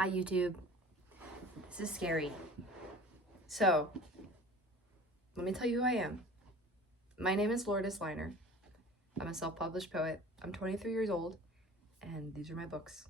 Hi YouTube. This is scary. So, let me tell you who I am. My name is Lourdes Liner. I'm a self-published poet. I'm 23 years old, and these are my books.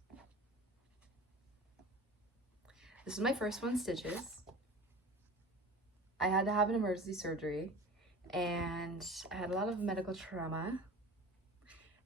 This is my first one, Stitches. I had to have an emergency surgery, and I had a lot of medical trauma,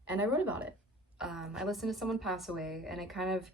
and I wrote about it. I listened to someone pass away, and it kind of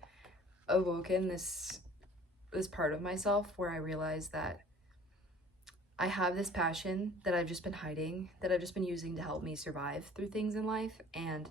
awoken this part of myself where I realized that I have this passion that I've just been hiding, that I've just been using to help me survive through things in life, and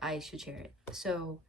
I should share it. So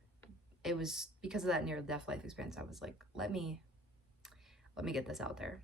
it was because of that near-death life experience, I was like, let me get this out there.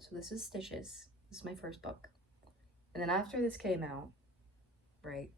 So this is Stitches. This is my first book. And then after this came out, right,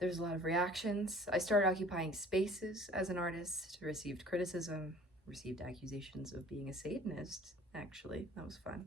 there's a lot of reactions. I started occupying spaces as an artist, received criticism, received accusations of being a Satanist, actually. That was fun.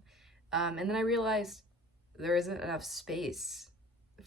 And then I realized there isn't enough space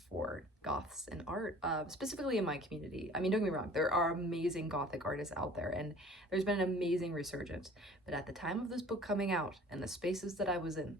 for goths and art, specifically in my community. I mean, don't get me wrong, there are amazing Gothic artists out there, and there's been an amazing resurgence. But at the time of this book coming out, and the spaces that I was in,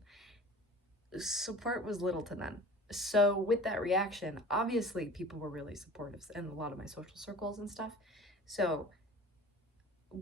support was little to none. So with that reaction, obviously people were really supportive in a lot of my social circles and stuff. So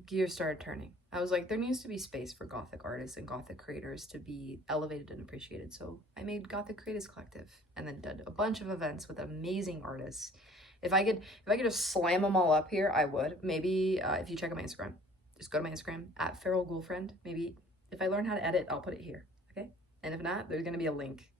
gears started turning. I was like, there needs to be space for Gothic artists and Gothic creators to be elevated and appreciated. So I made Gothic Creatives Collective, and then did a bunch of events with amazing artists. If I could just slam them all up here, I would. Maybe if you check out my Instagram, just go to my Instagram at @feralghoulfriend. Maybe if I learn how to edit, I'll put it here. Okay. And if not, there's gonna be a link.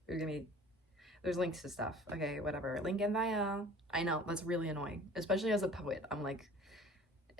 There's links to stuff. Okay, whatever. Link in bio. I know, that's really annoying, especially as a poet. I'm like,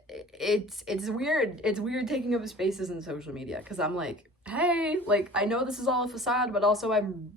it's weird. It's weird taking up spaces in social media, because I'm like, hey, like, I know this is all a facade, but also I'm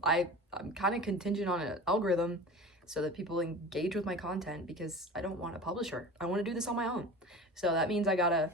kind of contingent on an algorithm so that people engage with my content, because I don't want a publisher. I want to do this on my own. So that means I gotta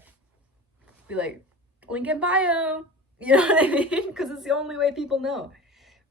be like, link in bio. You know what I mean? Because it's the only way people know.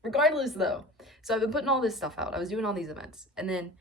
Regardless, though. So I've been putting all this stuff out. I was doing all these events. And then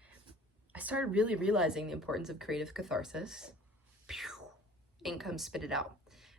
I started really realizing the importance of creative catharsis. Income spit it out.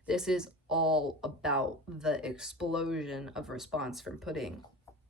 This is all about the explosion of response from putting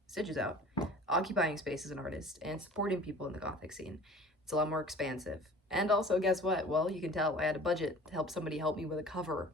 Stitches out, occupying space as an artist, and supporting people in the Gothic scene. It's a lot more expansive. And also, guess what? Well, you can tell I had a budget to help somebody help me with a cover.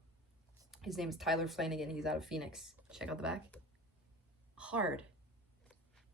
His name is Tyler Flanagan. He's out of Phoenix. Check out the back. Hard.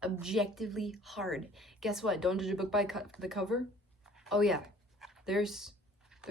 Objectively hard. Guess what? Don't judge a book by the cover. Oh yeah, there's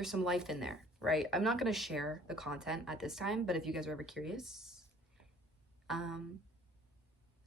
some life in there, right? I'm not gonna share the content at this time, but if you guys are ever curious,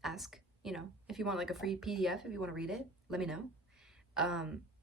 ask. You know, if you want like a free PDF, if you want to read it, let me know.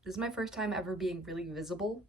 This is my first time ever being really visible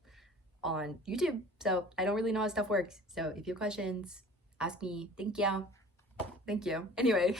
on YouTube, so I don't really know how stuff works. So if you have questions, ask me. Thank you. Anyway.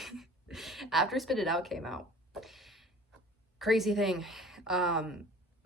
After Spit It Out came out, crazy thing,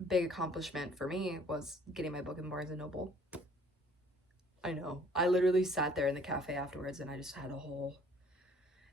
big accomplishment for me was getting my book in Barnes & Noble. I know, I literally sat there in the cafe afterwards and I just had a whole,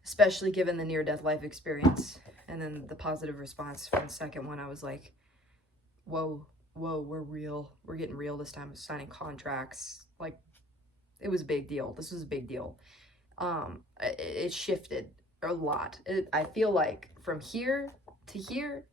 especially given the near-death life experience and then the positive response from the second one, I was like, whoa, we're real. We're getting real this time. Signing contracts. Like, it was a big deal. This was a big deal. It shifted a lot. I feel like from here to here,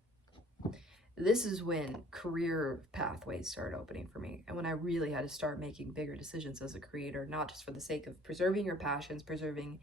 this is when career pathways started opening for me, and when I really had to start making bigger decisions as a creator, not just for the sake of preserving your passions, preserving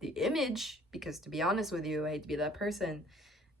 the image, because to be honest with you, I hate to be that person,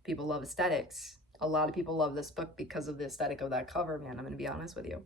people love aesthetics. A lot of people love this book because of the aesthetic of that cover, man. I'm gonna be honest with you.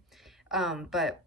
But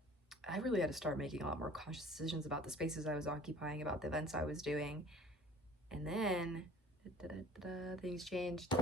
I really had to start making a lot more conscious decisions about the spaces I was occupying, about the events I was doing. And then things changed.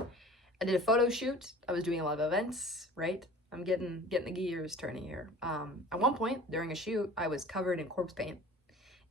I did a photo shoot. I was doing a lot of events, right? I'm getting the gears turning here. At one point during a shoot, I was covered in corpse paint,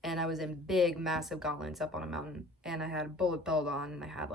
and I was in big, massive gauntlets up on a mountain, and I had a bullet belt on, and I had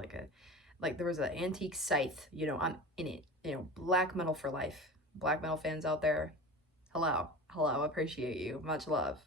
there was an antique scythe. You know, I'm in it. You know, black metal for life. Black metal fans out there, hello, appreciate you. Much love.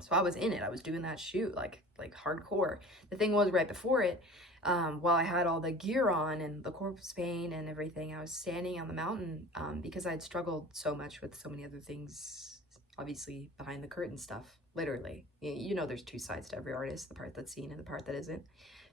So I was in it. I was doing that shoot like hardcore. The thing was, right before it, while I had all the gear on and the corpse paint and everything, I was standing on the mountain because I'd struggled so much with so many other things, obviously behind the curtain stuff, literally. You know there's two sides to every artist, the part that's seen and the part that isn't.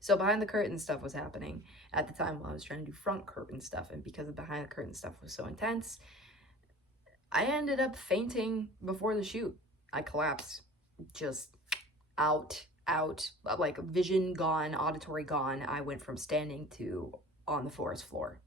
So behind the curtain stuff was happening at the time while I was trying to do front curtain stuff, and because the behind the curtain stuff was so intense, I ended up fainting before the shoot. I collapsed, just out, like vision gone, auditory gone. I went from standing to on the forest floor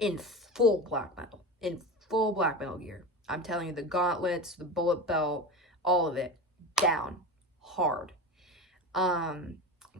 in full black metal gear. I'm telling you, the gauntlets, the bullet belt, all of it down hard.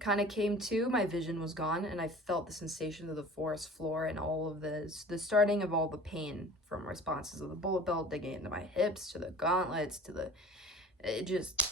Kind of came to, my vision was gone, and I felt the sensation of the forest floor and all of this, the starting of all the pain from responses of the bullet belt digging into my hips to the gauntlets to the, it just,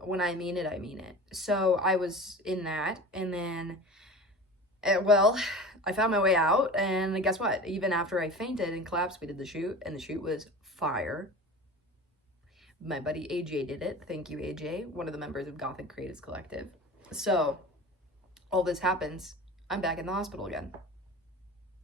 when I mean it, I mean it. So I was in that, and then, well, I found my way out, and guess what? Even after I fainted and collapsed, we did the shoot, and the shoot was fire. My buddy AJ did it. Thank you, AJ, one of the members of Gothic Creatives Collective. So all this happens, I'm back in the hospital again.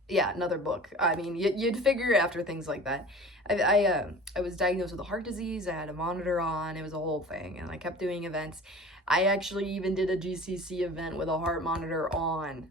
Yeah, another book. I mean, you'd figure after things like that. I was diagnosed with a heart disease. I had a monitor on. It was a whole thing, and I kept doing events. I actually even did a GCC event with a heart monitor on.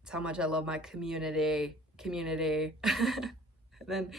That's how much I love my community. And then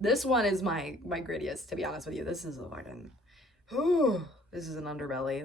this one is my grittiest, to be honest with you. This is a fucking, this is an underbelly.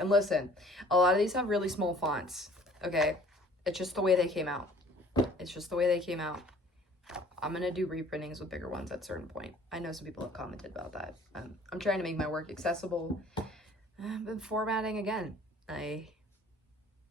And listen, a lot of these have really small fonts, okay? It's just the way they came out. I'm gonna do reprintings with bigger ones at a certain point. I know some people have commented about that. I'm trying to make my work accessible. But formatting, again,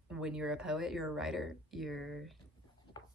when you're a poet, you're a writer, you're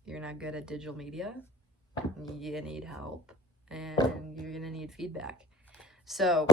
not good at digital media, you need help, and you're gonna need feedback. So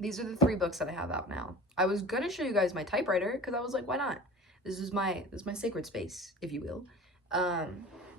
these are the 3 books that I have out now. I was gonna show you guys my typewriter because I was like, why not? This is my sacred space, if you will.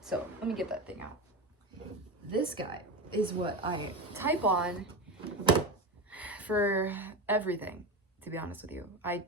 So let me get that thing out. This guy is what I type on for everything, to be honest with you. I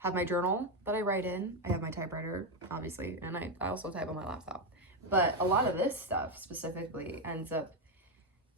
have my journal that I write in. I have my typewriter, obviously, and I also type on my laptop. But a lot of this stuff specifically ends up,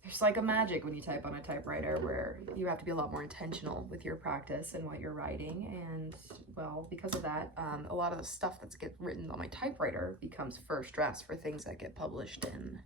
there's like a magic when you type on a typewriter where you have to be a lot more intentional with your practice and what you're writing. And well, because of that, a lot of the stuff that's get written on my typewriter becomes first drafts for things that get published in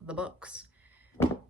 the books.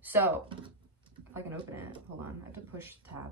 So if I can open it, hold on, I have to push the tab.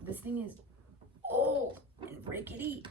This thing is old and rickety,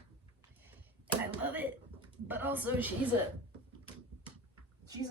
and I love it, but also she's a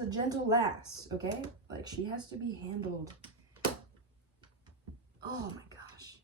gentle lass, okay? Like, she has to be handled. Oh my gosh.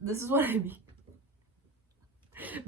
This is what I mean.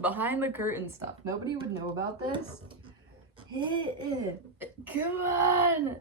Behind the curtain stuff. Nobody would know about this. Come on!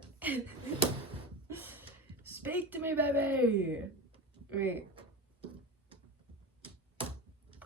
Speak to me, baby! Wait.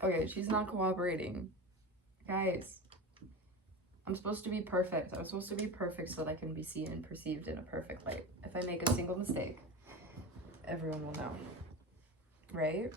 Okay, she's not cooperating. Guys. I'm supposed to be perfect. I'm supposed to be perfect so that I can be seen and perceived in a perfect light. If I make a single mistake, everyone will know. Right?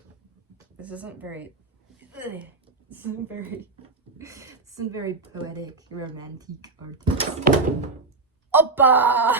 This isn't very poetic, romantic artist. Oppa!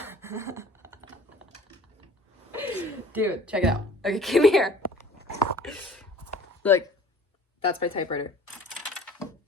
Dude, check it out. Okay, come here. Look, that's my typewriter.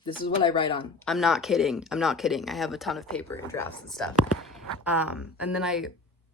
This is what I write on. I'm not kidding. I have a ton of paper and drafts and stuff. And then I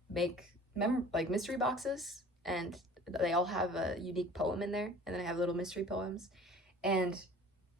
make mystery boxes, and they all have a unique poem in there. And then I have little mystery poems. And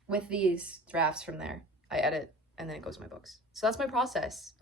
with these drafts from there, I edit, and then it goes to my books. So that's my process.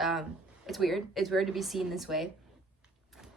It's weird. It's weird to be seen this way.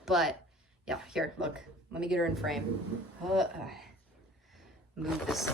But yeah, here, look. Let me get her in frame. Move this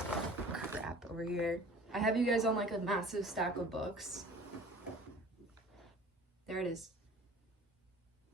crap over here. I have you guys on like a massive stack of books. There it is.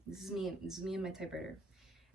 This is me and my typewriter.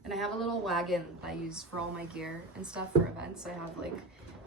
And I have a little wagon I use for all my gear and stuff for events. I have like,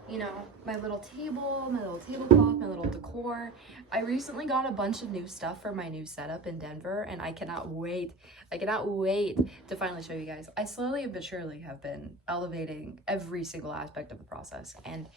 you know, my little table, my little tablecloth, my little decor. I recently got a bunch of new stuff for my new setup in Denver, and I cannot wait. I cannot wait to finally show you guys. I slowly but surely have been elevating every single aspect of the process, and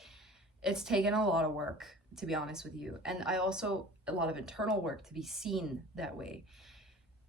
it's taken a lot of work, to be honest with you. And I also, a lot of internal work to be seen that way,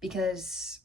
because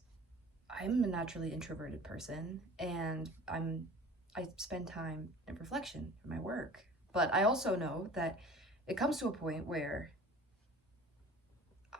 I'm a naturally introverted person, and I spend time in reflection in my work. But I also know that it comes to a point where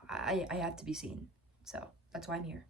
I have to be seen. So that's why I'm here.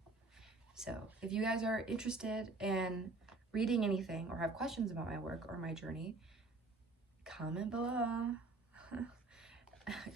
So if you guys are interested in reading anything or have questions about my work or my journey, comment below.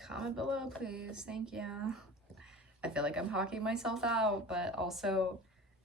Comment below, please. Thank you. I feel like I'm hawking myself out, but also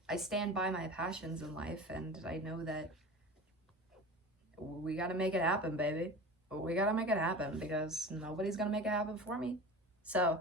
I stand by my passions in life, and I know that we gotta make it happen, baby. We gotta make it happen, because nobody's gonna make it happen for me. So,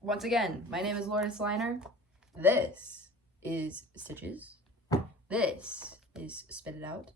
once again, my name is Lourdes Liner. This is Stitches. This is Spit It Out.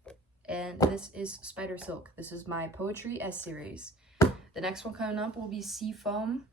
And this is Spider Silk. This is my Poetry S series. The next one coming up will be Seafoam.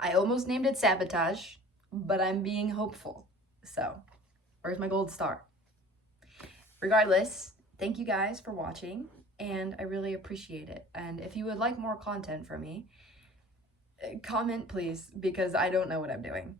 I almost named it Sabotage, but I'm being hopeful. So, where's my gold star? Regardless, thank you guys for watching, and I really appreciate it. And if you would like more content from me, comment please, because I don't know what I'm doing.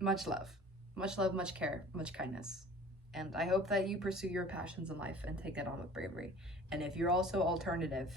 Much love, much care, much kindness. And I hope that you pursue your passions in life and take that on with bravery. And if you're also alternative,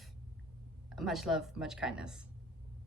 much love, much kindness.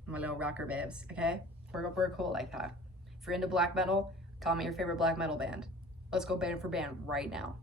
My little rocker babes, okay? We're cool like that. If you're into black metal, comment your favorite black metal band. Let's go band for band right now.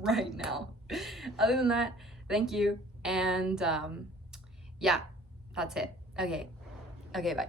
Right now. Other than that, thank you. And yeah, that's it. Okay, bye.